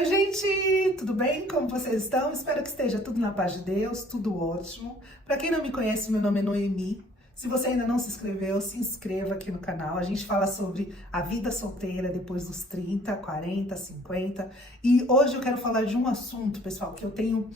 Oi, gente! Tudo bem? Como vocês estão? Espero que esteja tudo na paz de Deus, tudo ótimo. Para quem não me conhece, meu nome é Noemi. Se você ainda não se inscreveu, se inscreva aqui no canal. A gente fala sobre a vida solteira depois dos 30, 40, 50. E hoje eu quero falar de um assunto, pessoal, que eu tenho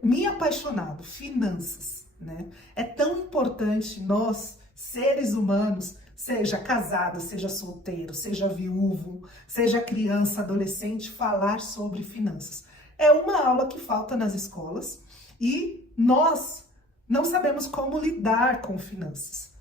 me apaixonado, finanças, né? É tão importante nós, seres humanos, seja casado, seja solteiro, seja viúvo, seja criança, adolescente, falar sobre finanças. É uma aula que falta nas escolas e nós não sabemos como lidar com finanças.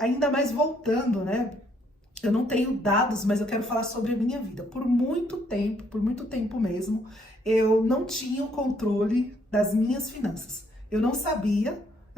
Ainda mais voltando, né? Eu não tenho dados, mas eu quero falar sobre a minha vida. Por muito tempo mesmo, eu não tinha o controle das minhas finanças. Eu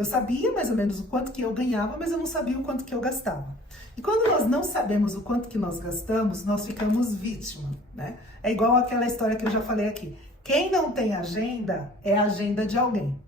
sabia mais ou menos o quanto que eu ganhava, mas eu não sabia o quanto que eu gastava. E quando nós não sabemos o quanto que nós gastamos, nós ficamos vítima, né? É igual aquela história que eu já falei aqui. Quem não tem agenda é a agenda de alguém.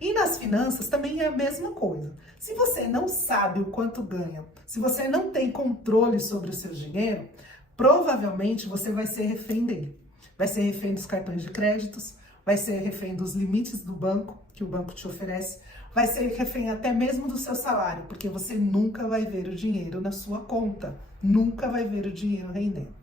E nas finanças também é a mesma coisa. Se você não sabe o quanto ganha, se você não tem controle sobre o seu dinheiro, provavelmente você vai ser refém dele. Vai ser refém dos cartões de créditos, vai ser refém dos limites do banco, que o banco te oferece, vai ser refém até mesmo do seu salário, porque você nunca vai ver o dinheiro na sua conta, nunca vai ver o dinheiro rendendo.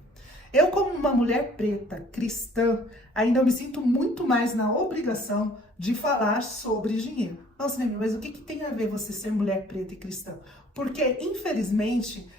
Eu, como uma mulher preta, cristã, ainda me sinto muito mais na obrigação de falar sobre dinheiro. Nossa, Nemi, mas o que tem a ver você ser mulher preta e cristã? Porque, infelizmente,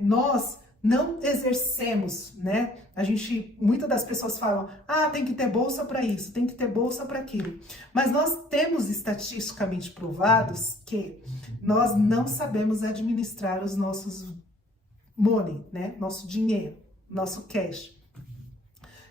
nós não exercemos, né? Muitas das pessoas falam, tem que ter bolsa para isso, tem que ter bolsa para aquilo. Mas nós temos estatisticamente provados que nós não sabemos administrar os nossos money, né? Nosso dinheiro, nosso cash.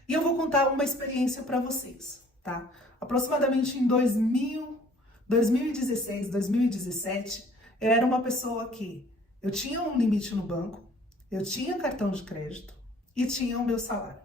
E eu vou contar uma experiência para vocês, tá? Aproximadamente em 2016, 2017, eu era uma pessoa que eu tinha um limite no banco, eu tinha cartão de crédito e tinha o meu salário.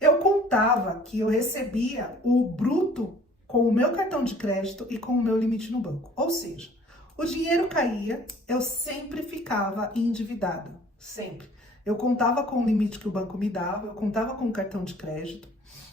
Eu contava que eu recebia o bruto com o meu cartão de crédito e com o meu limite no banco. Ou seja, o dinheiro caía, eu sempre ficava endividada, sempre. Eu contava com o limite que o banco me dava, eu contava com o cartão de crédito.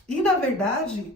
E, na verdade,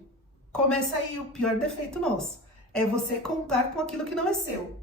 começa aí o pior defeito nosso. É você contar com aquilo que não é seu.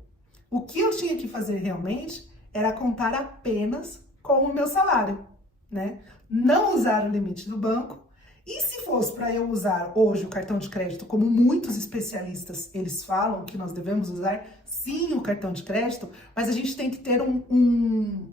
O que eu tinha que fazer realmente era contar apenas com o meu salário, né? Não usar o limite do banco. E se fosse para eu usar hoje o cartão de crédito, como muitos especialistas eles falam que nós devemos usar, sim, o cartão de crédito, mas a gente tem que ter um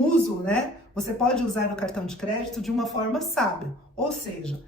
uso, né? Você pode usar o cartão de crédito de uma forma sábia. Ou seja,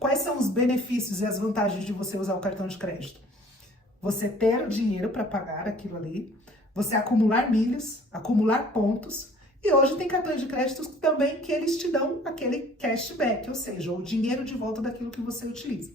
quais são os benefícios e as vantagens de você usar o cartão de crédito? Você ter o dinheiro para pagar aquilo ali, você acumular milhas, acumular pontos, e hoje tem cartões de crédito também que eles te dão aquele cashback, ou seja, o dinheiro de volta daquilo que você utiliza.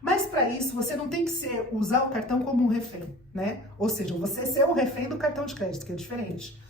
Mas para isso, você não tem que usar o cartão como um refém, né? Ou seja, você ser o refém do cartão de crédito, que é diferente.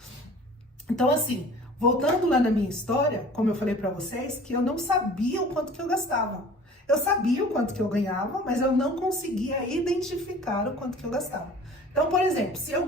Então, assim, voltando lá na minha história, como eu falei para vocês, que eu não sabia o quanto que eu gastava. Eu sabia o quanto que eu ganhava, mas eu não conseguia identificar o quanto que eu gastava. Então, por exemplo, se eu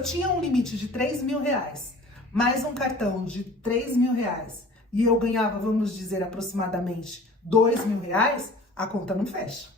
tinha um limite de 3 mil reais, mais um cartão de 3 mil reais, e eu ganhava, vamos dizer, aproximadamente 2 mil reais, a conta não fecha.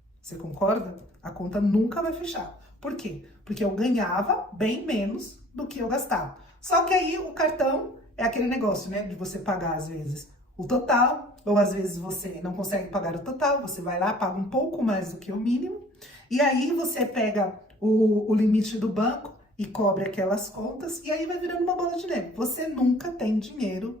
Você concorda? A conta nunca vai fechar. Por quê? Porque eu ganhava bem menos do que eu gastava. Só que aí o cartão é aquele negócio, né, de você pagar às vezes o total, ou às vezes você não consegue pagar o total, você vai lá, paga um pouco mais do que o mínimo, e aí você pega o limite do banco e cobre aquelas contas, e aí vai virando uma bola de neve. Você nunca tem dinheiro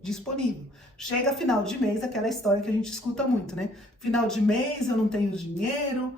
disponível. Chega final de mês, aquela história que a gente escuta muito, né? Final de mês, eu não tenho dinheiro,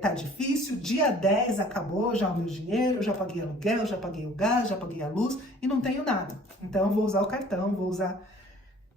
tá difícil, dia 10 acabou já o meu dinheiro, eu já paguei aluguel, já paguei o gás, já paguei a luz, e não tenho nada. Então eu vou usar o cartão, vou usar...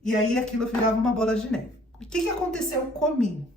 E aí aquilo virava uma bola de neve. O que aconteceu comigo?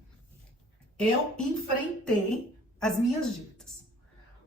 Eu enfrentei as minhas dívidas.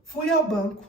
Fui ao banco,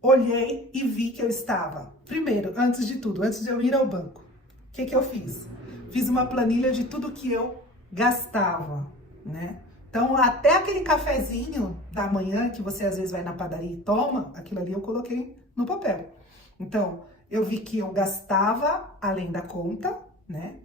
olhei e vi que eu estava... Primeiro, antes de tudo, antes de eu ir ao banco, o que eu fiz? Fiz uma planilha de tudo que eu gastava, né? Então, até aquele cafezinho da manhã que você às vezes vai na padaria e toma, aquilo ali eu coloquei no papel. Então, eu vi que eu gastava além da conta, né?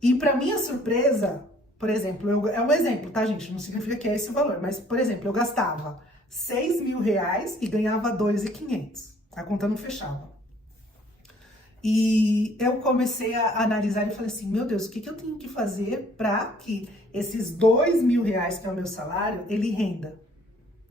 E para minha surpresa, por exemplo, é um exemplo, tá, gente? Não significa que é esse o valor, mas, por exemplo, eu gastava R$ 6.000 e ganhava 2.500. A conta não fechava. E eu comecei a analisar e falei assim, meu Deus, o que eu tenho que fazer para que esses R$ 2.000, que é o meu salário, ele renda?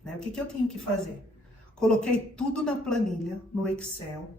Né? O que eu tenho que fazer? Coloquei tudo na planilha, no Excel.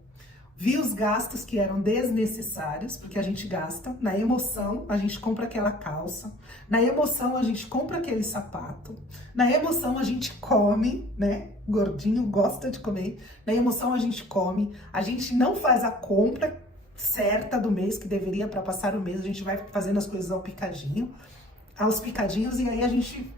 Vi os gastos que eram desnecessários, porque a gente gasta. Na emoção, a gente compra aquela calça. Na emoção, a gente compra aquele sapato. Na emoção, a gente come, né? Gordinho gosta de comer. Na emoção, a gente come. A gente não faz a compra certa do mês, que deveria para passar o mês. A gente vai fazendo as coisas aos picadinhos, e aí a gente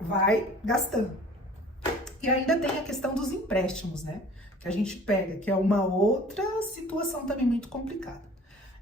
vai gastando. E ainda tem a questão dos empréstimos, né? Que a gente pega, que é uma outra situação também muito complicada.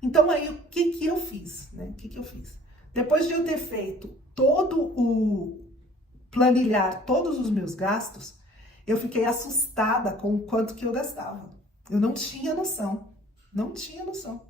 Então aí, o que eu fiz, né? O que eu fiz? Depois de eu ter feito planilhar todos os meus gastos, eu fiquei assustada com o quanto que eu gastava. Eu não tinha noção, não tinha noção.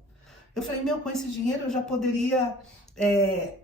Eu falei, meu, com esse dinheiro eu já poderia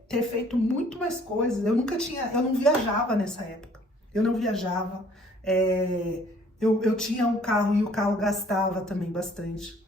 ter feito muito mais coisas. Eu não viajava nessa época. Eu não viajava, eu tinha um carro e o carro gastava também bastante.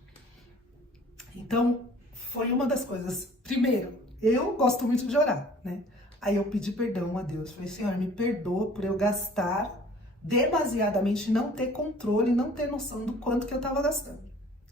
Então, foi uma das coisas. Primeiro, eu gosto muito de orar, né? Aí eu pedi perdão a Deus. Falei, Senhor, me perdoa por eu gastar demasiadamente, não ter controle, não ter noção do quanto que eu tava gastando.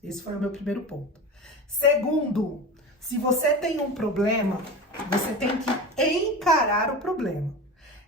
Esse foi o meu primeiro ponto. Segundo, se você tem um problema, você tem que encarar o problema.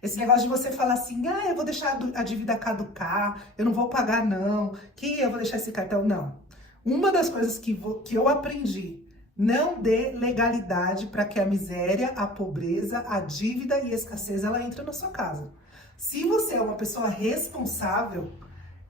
Esse negócio de você falar assim, eu vou deixar a dívida caducar, eu não vou pagar não, que eu vou deixar esse cartão, não. Uma das coisas que eu aprendi, não dê legalidade para que a miséria, a pobreza, a dívida e a escassez, ela entre na sua casa. Se você é uma pessoa responsável,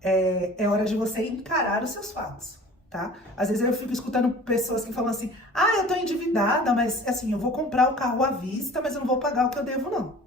é hora de você encarar os seus fatos, tá? Às vezes eu fico escutando pessoas que falam assim, eu tô endividada, mas assim, eu vou comprar o carro à vista, mas eu não vou pagar o que eu devo, não.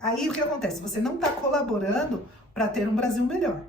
Aí o que acontece? Você não está colaborando para ter um Brasil melhor,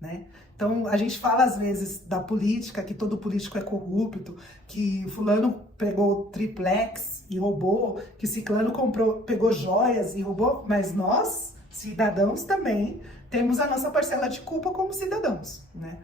né? Então a gente fala às vezes da política, que todo político é corrupto, que fulano pegou triplex e roubou, que ciclano pegou joias e roubou, mas nós, cidadãos, também temos a nossa parcela de culpa como cidadãos, né?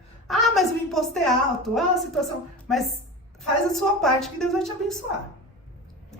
Mas o imposto é alto, a situação, mas faz a sua parte que Deus vai te abençoar.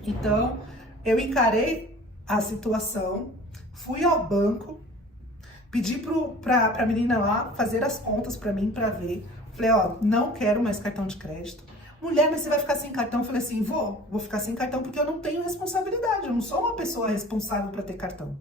Então eu encarei a situação, fui ao banco, pedi pra menina lá fazer as contas pra mim, pra ver. Falei, não quero mais cartão de crédito. Mulher, mas você vai ficar sem cartão? Eu falei assim, vou ficar sem cartão porque eu não tenho responsabilidade. Eu não sou uma pessoa responsável pra ter cartão.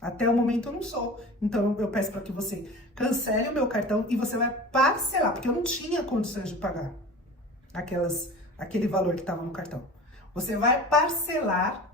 Até o momento eu não sou. Então eu peço pra que você cancele o meu cartão e você vai parcelar, porque eu não tinha condições de pagar aquele valor que estava no cartão. Você vai parcelar.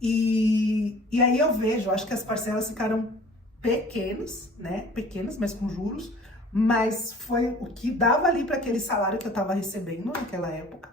E aí eu vejo, acho que as parcelas ficaram pequenas, né? Pequenas, mas com juros. Mas foi o que dava ali para aquele salário que eu estava recebendo naquela época.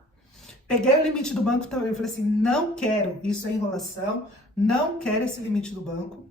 Peguei o limite do banco também, eu falei assim, não quero, isso é enrolação, não quero esse limite do banco.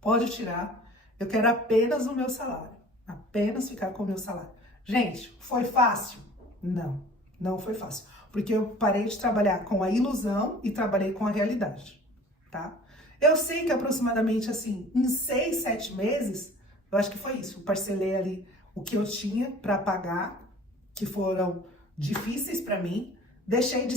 Pode tirar, eu quero apenas o meu salário. Apenas ficar com o meu salário. Gente, foi fácil? Não, não foi fácil. Porque eu parei de trabalhar com a ilusão e trabalhei com a realidade, tá? Eu sei que aproximadamente, assim, em 6, 7 meses, eu acho que foi isso, eu parcelei ali o que eu tinha para pagar, que foram difíceis para mim, deixei de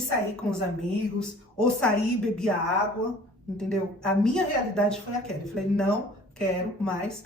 sair com os amigos, ou saí e bebia água, entendeu? A minha realidade foi aquela, eu falei, não quero mais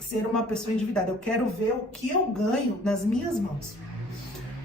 ser uma pessoa endividada, eu quero ver o que eu ganho nas minhas mãos.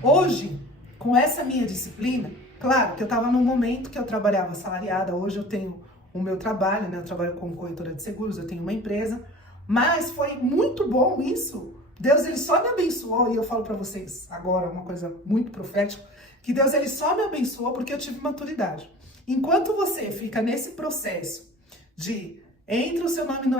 Hoje, com essa minha disciplina, claro que eu estava num momento que eu trabalhava assalariada, hoje eu tenho o meu trabalho, né? Eu trabalho como corretora de seguros, eu tenho uma empresa, mas foi muito bom isso. Deus, ele só me abençoou, e eu falo para vocês agora uma coisa muito profética, que Deus, ele só me abençoou porque eu tive maturidade. Enquanto você fica nesse processo de entra o seu nome no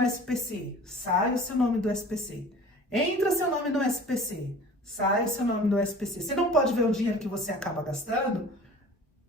SPC, sai o seu nome do SPC, entra seu nome no SPC, sai o seu nome do SPC. Você não pode ver o dinheiro que você acaba gastando,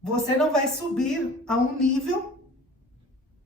você não vai subir a um nível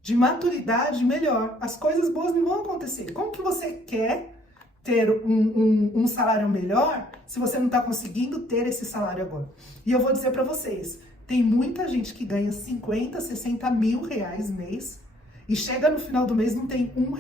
de maturidade melhor. As coisas boas não vão acontecer. Como que você quer ter um salário melhor se você não está conseguindo ter esse salário agora? E eu vou dizer para vocês, Tem muita gente que ganha 50, 60 mil reais mês e chega no final do mês e não tem R$ 1.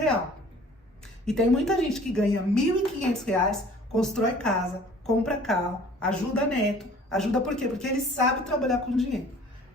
E tem muita gente que ganha R$ 1.500, constrói casa, compra carro, ajuda neto, ajuda por quê? Porque ele sabe trabalhar com dinheiro.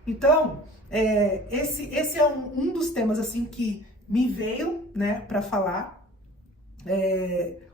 Então, esse é um dos temas assim que me veio, né, para falar.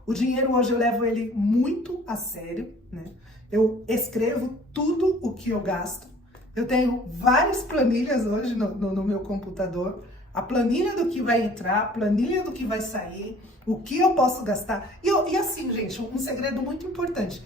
O dinheiro hoje eu levo ele muito a sério, né? Eu escrevo tudo o que eu gasto. Eu tenho várias planilhas hoje no meu computador. A planilha do que vai entrar, a planilha do que vai sair, o que eu posso gastar. E assim, gente, um segredo muito importante.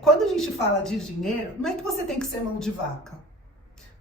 Quando a gente fala de dinheiro, não é que você tem que ser mão de vaca.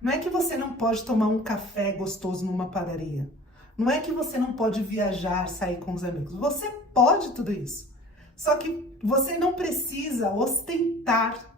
Não é que você não pode tomar um café gostoso numa padaria. Não é que você não pode viajar, sair com os amigos. Você pode tudo isso. Só que você não precisa ostentar,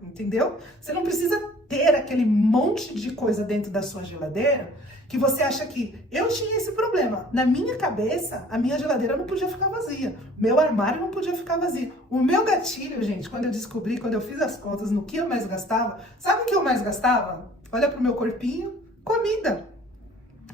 entendeu? Você não precisa ter aquele monte de coisa dentro da sua geladeira que você acha que... Eu tinha esse problema. Na minha cabeça, a minha geladeira não podia ficar vazia. Meu armário não podia ficar vazio. O meu gatilho, gente, quando eu fiz as contas no que eu mais gastava, sabe o que eu mais gastava? Olha pro meu corpinho, comida.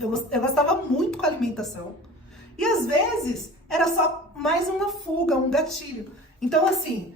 Eu gastava muito com alimentação. E às vezes era só mais uma fuga, um gatilho. Então, assim,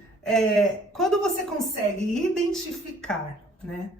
quando você consegue identificar, né,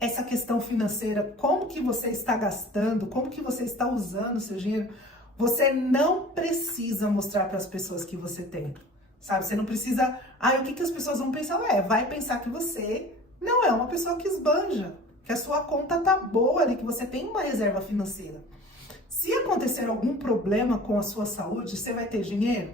essa questão financeira, como que você está gastando, como que você está usando o seu dinheiro, você não precisa mostrar para as pessoas que você tem, sabe? Você não precisa... o que as pessoas vão pensar? Vai pensar que você não é uma pessoa que esbanja, que a sua conta tá boa ali, que você tem uma reserva financeira. Se acontecer algum problema com a sua saúde, você vai ter dinheiro?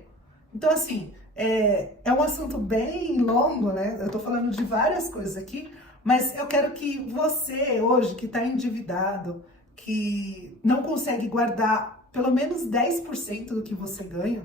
Então, assim, é um assunto bem longo, né? Eu tô falando de várias coisas aqui, mas eu quero que você, hoje, que tá endividado, que não consegue guardar pelo menos 10% do que você ganha,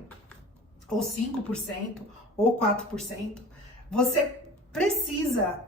ou 5%, ou 4%, você precisa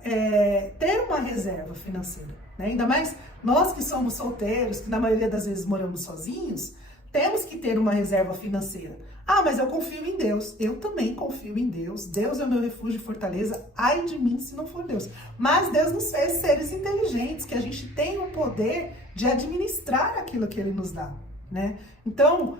ter uma reserva financeira, né? Ainda mais nós que somos solteiros, que na maioria das vezes moramos sozinhos, temos que ter uma reserva financeira. Mas eu confio em Deus. Eu também confio em Deus. Deus é o meu refúgio e fortaleza. Ai de mim se não for Deus. Mas Deus nos fez seres inteligentes, que a gente tem o poder de administrar aquilo que Ele nos dá, né? Então,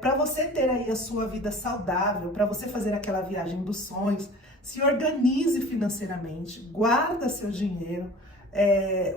para você ter aí a sua vida saudável, para você fazer aquela viagem dos sonhos, se organize financeiramente, guarda seu dinheiro.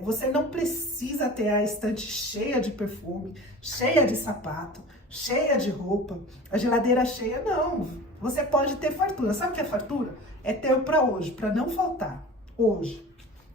Você não precisa ter a estante cheia de perfume, cheia de sapato, cheia de roupa, a geladeira cheia, não. Você pode ter fartura. Sabe o que é fartura? É ter para hoje, para não faltar hoje.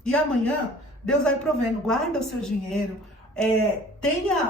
E amanhã, Deus vai provendo. Guarda o seu dinheiro,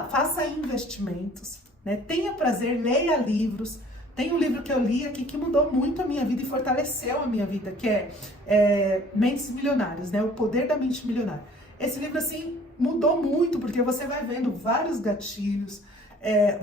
faça investimentos, né? Tenha prazer, leia livros. Tem um livro que eu li aqui que mudou muito a minha vida e fortaleceu a minha vida, que é Mentes Milionárias, né? O Poder da Mente Milionária. Esse livro, assim, mudou muito, porque você vai vendo vários gatilhos,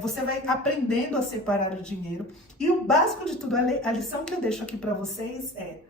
você vai aprendendo a separar o dinheiro. E o básico de tudo, a lição que eu deixo aqui para vocês é: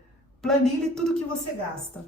planilhe tudo que você gasta,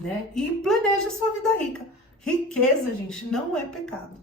né? E planeje a sua vida rica. Riqueza, gente, não é pecado.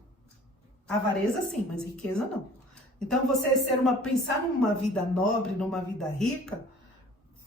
Avareza sim, mas riqueza não. Então, pensar numa vida nobre, numa vida rica,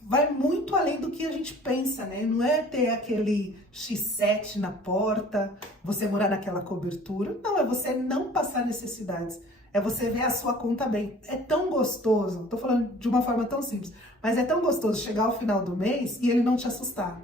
vai muito além do que a gente pensa, né? Não é ter aquele X7 na porta, você morar naquela cobertura. Não, é você não passar necessidades. É você ver a sua conta bem. É tão gostoso, tô falando de uma forma tão simples, mas é tão gostoso chegar ao final do mês e ele não te assustar.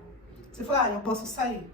Você fala, eu posso sair.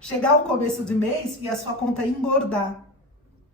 Chegar ao começo do mês e a sua conta engordar,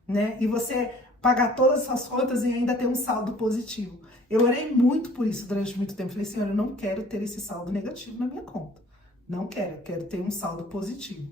né? E você pagar todas as suas contas e ainda ter um saldo positivo. Eu orei muito por isso durante muito tempo. Falei, Senhor, eu não quero ter esse saldo negativo na minha conta. Não quero, eu quero ter um saldo positivo.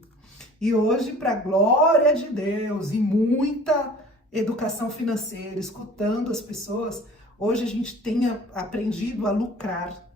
E hoje, para a glória de Deus e muita educação financeira, escutando as pessoas, hoje a gente tem aprendido a lucrar,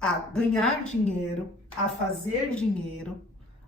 a ganhar dinheiro, a fazer dinheiro,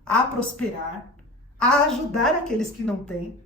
a prosperar, a ajudar aqueles que não têm.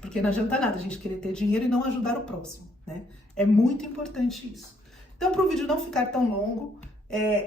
Porque não adianta nada a gente querer ter dinheiro e não ajudar o próximo, né? É muito importante isso. Então, para o vídeo não ficar tão longo,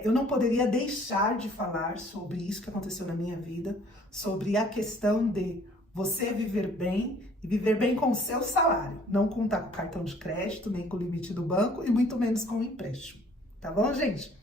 eu não poderia deixar de falar sobre isso que aconteceu na minha vida, sobre a questão de você viver bem e viver bem com o seu salário. Não contar com cartão de crédito, nem com o limite do banco e muito menos com o empréstimo. Tá bom, gente?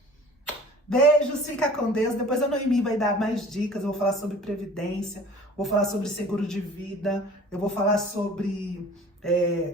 Beijos, fica com Deus. Depois a Noemi vai dar mais dicas. Eu vou falar sobre previdência, vou falar sobre seguro de vida, eu vou falar sobre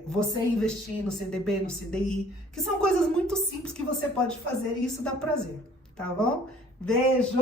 você investir no CDB, no CDI, que são coisas muito simples que você pode fazer e isso dá prazer, tá bom? Beijo!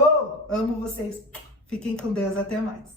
Amo vocês. Fiquem com Deus. Até mais.